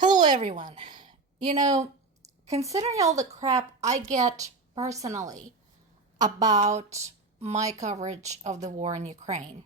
Hello, everyone. You know, considering all the crap I get personally about my coverage of the war in Ukraine,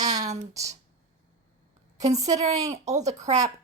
and considering all the crap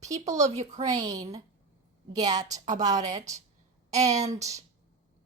people of Ukraine get about it, and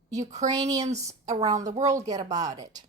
Ukrainians around the world get about it,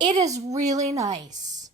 it is really nice.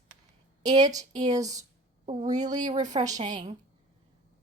It is really refreshing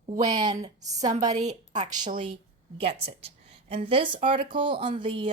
when somebody actually gets it. And this article on the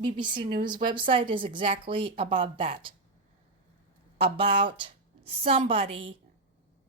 BBC News website is exactly about that. About somebody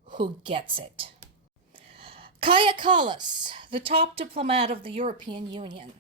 who gets it. Kaja Kallas, the top diplomat of the European Union,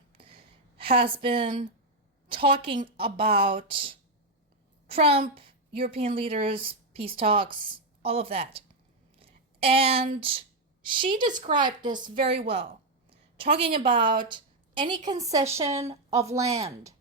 has been talking about Trump, European leaders, peace talks, all of that. And she described this very well, talking about any concession of land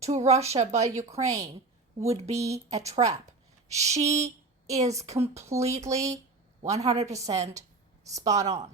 to Russia by Ukraine would be a trap. She is completely 100% spot on.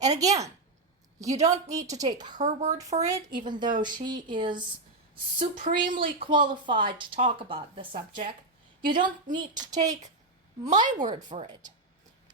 And again, you don't need to take her word for it, even though she is supremely qualified to talk about the subject. You don't need to take my word for it.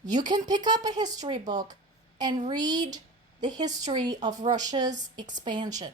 You can pick up a history book and read the history of Russia's expansion.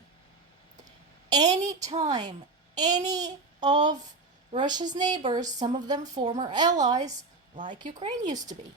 Anytime any of Russia's neighbors, some of them former allies, like Ukraine used to be,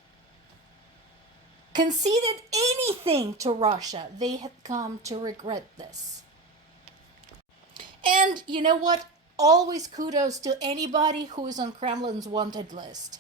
conceded anything to Russia, they had come to regret this. And you know what? Always kudos to anybody who is on Kremlin's wanted list.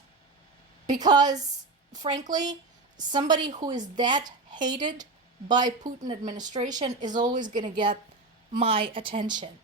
Because, frankly, somebody who is that hated by Putin administration is always going to get my attention.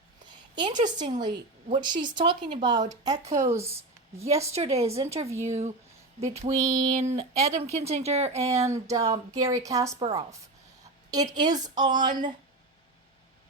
Interestingly, what she's talking about echoes yesterday's interview between Adam Kinzinger and Gary Kasparov. It is on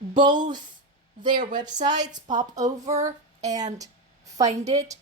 both their websites. Pop over and find it.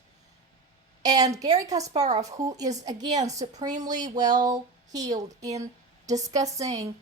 And Gary Kasparov, who is, again, supremely well-heeled in discussing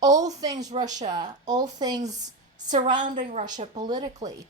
all things Russia, all things surrounding Russia politically,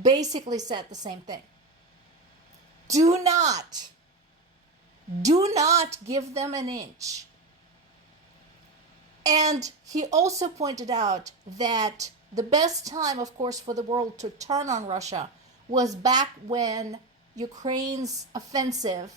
basically said the same thing. Do not give them an inch. And he also pointed out that the best time, of course, for the world to turn on Russia was back when Ukraine's offensive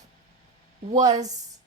was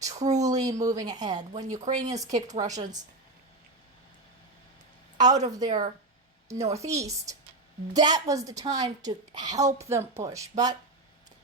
truly moving ahead, when Ukrainians kicked Russians out of their northeast. That was the time to help them push. But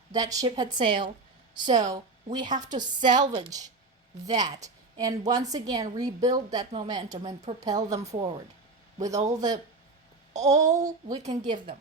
that ship had sailed, so we have to salvage that and once again rebuild that momentum and propel them forward with all we can give them.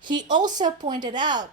He also pointed out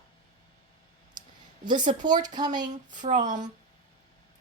the support coming from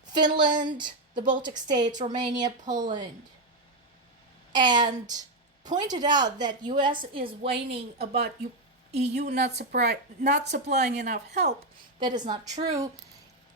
Finland, the Baltic states, Romania, Poland, and pointed out that U.S. is whining about EU not supplying enough help. That is not true.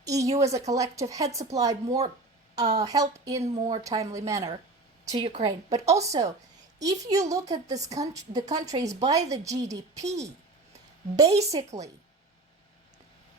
EU as a collective had supplied more help in more timely manner to Ukraine. But also, if you look at the countries by the GDP, basically,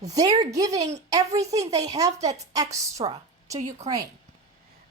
they're giving everything they have that's extra to Ukraine.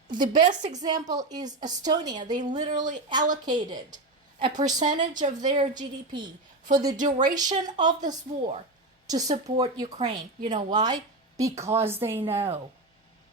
The best example is Estonia. They literally allocated a percentage of their GDP for the duration of this war to support Ukraine. You know why? Because they know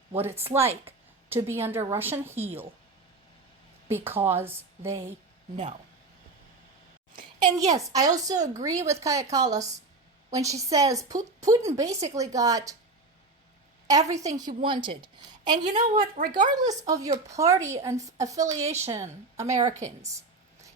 what it's like to be under Russian heel. Because they know. And yes, I also agree with Kaja Kallas when she says Putin basically got everything he wanted. And you know what? Regardless of your party and affiliation, Americans,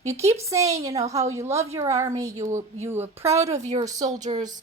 you keep saying, how you love your army, you are proud of your soldiers,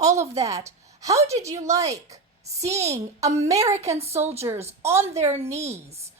all of that. How did you like seeing American soldiers on their knees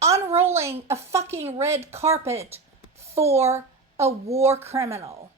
unrolling a fucking red carpet for a war criminal?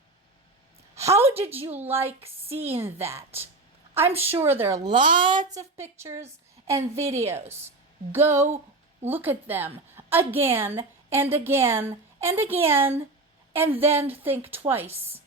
How did you like seeing that? I'm sure there are lots of pictures and videos. Go look at them again and again and again, and then think twice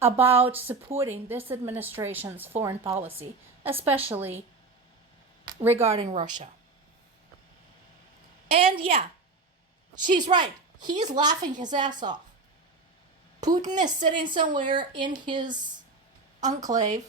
about supporting this administration's foreign policy, especially regarding Russia. And yeah, she's right. He's laughing his ass off. Putin is sitting somewhere in his enclave,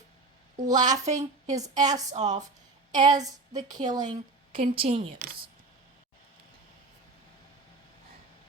laughing his ass off as the killing continues.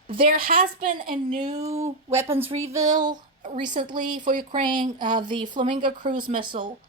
There has been a new weapons reveal recently for Ukraine, the Flamingo cruise missile.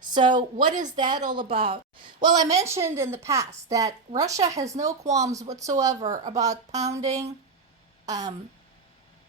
So what is that all about? Well, I mentioned in the past that Russia has no qualms whatsoever about pounding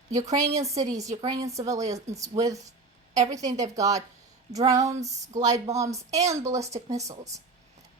Ukrainian cities, Ukrainian civilians with everything they've got, drones, glide bombs, and ballistic missiles.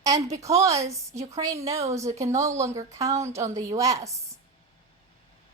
And because Ukraine knows it can no longer count on the US,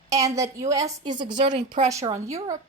and that US is exerting pressure on Europe,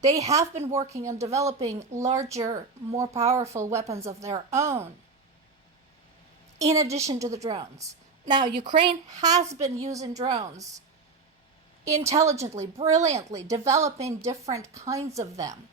they have been working on developing larger, more powerful weapons of their own, in addition to the drones. Now, Ukraine has been using drones intelligently, brilliantly, developing different kinds of them.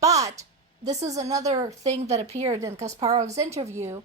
But this is another thing that appeared in Kasparov's interview.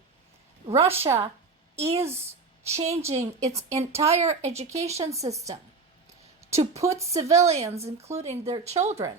Russia is changing its entire education system to put civilians, including their children,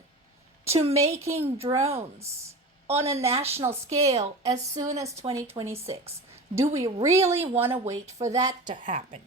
to making drones on a national scale as soon as 2026. Do we really want to wait for that to happen?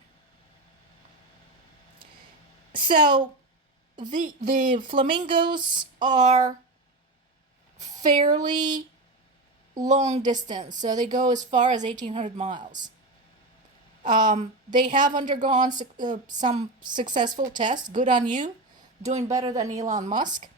So the flamingos are fairly long distance, so they go as far as 1,800 miles. They have undergone some successful tests. Good on you. Doing better than Elon Musk.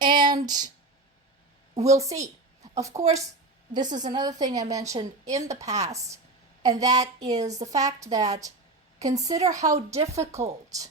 And we'll see. Of course, this is another thing I mentioned in the past, and that is the fact that consider how difficult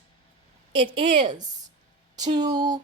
it is to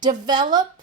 develop,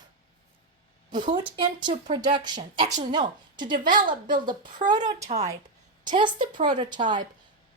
put into production. Actually, no, to develop, build a prototype, test the prototype,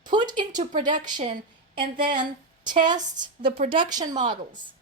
put into production, and then test the production models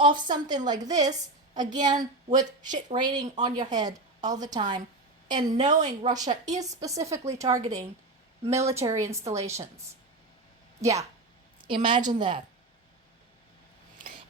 of something like this, again, with shit raining on your head all the time, and knowing Russia is specifically targeting military installations. Yeah, imagine that.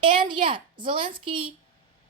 And yeah, Zelensky,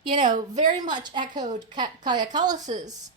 very much echoed Kaja Kallas's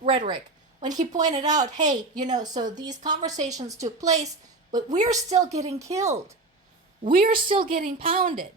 rhetoric when he pointed out, hey, so these conversations took place, but we're still getting killed. We're still getting pounded.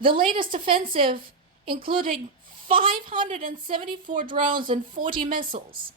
The latest offensive included 574 drones and 40 missiles.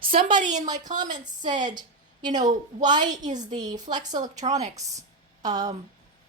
Somebody in my comments said, why is the Flex Electronics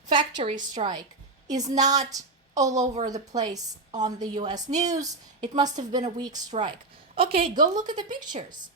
factory strike is not all over the place on the US news? It must have been a weak strike. Okay, go look at the pictures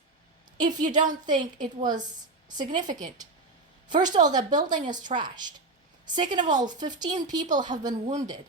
if you don't think it was significant. First of all, that building is trashed. Second of all, 15 people have been wounded.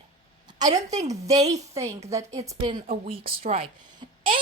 I don't think they think that it's been a weak strike.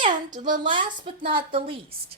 And the last but not the least,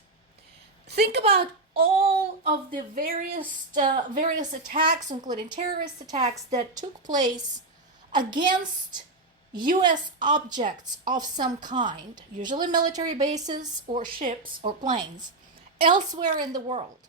think about all of the various attacks, including terrorist attacks, that took place against U.S. objects of some kind, usually military bases or ships or planes, elsewhere in the world.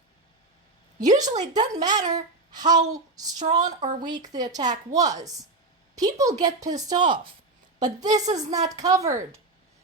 Usually it doesn't matter how strong or weak the attack was. People get pissed off. But this is not covered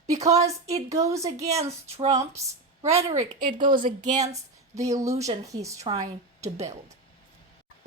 because it goes against Trump's rhetoric. It goes against the illusion he's trying to build.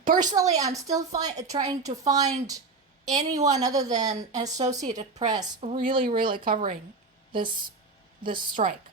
Personally, I'm still trying to find anyone other than Associated Press really covering this strike.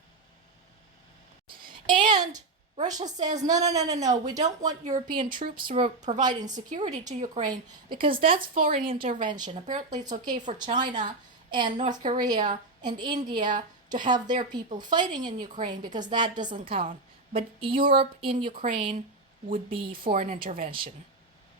And Russia says, no, we don't want European troops providing security to Ukraine because that's foreign intervention. Apparently it's okay for China and North Korea and India to have their people fighting in Ukraine because that doesn't count. But Europe in Ukraine would be foreign intervention.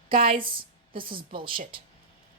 Guys, this is bullshit.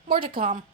More to come.